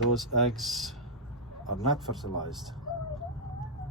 those eggs are not fertilized.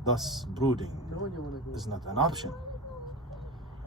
Thus, brooding is not an option.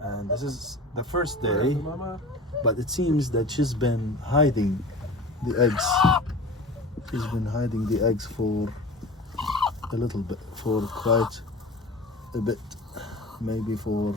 And this is the first day, but it seems that she's been hiding the eggs. She's been hiding the eggs for a little bit, for quite a bit, maybe for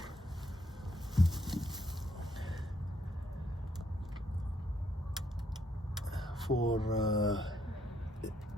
a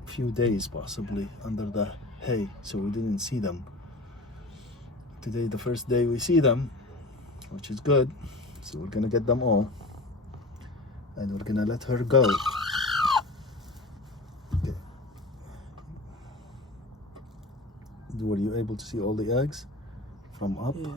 few days, possibly under the hay, so we didn't see them. Today, the first day we see them, which is good. So we're gonna get them all, and we're gonna let her go. Okay. Were you able to see all the eggs from up? Yeah.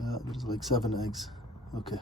Yeah, there's like 7 eggs. Okay.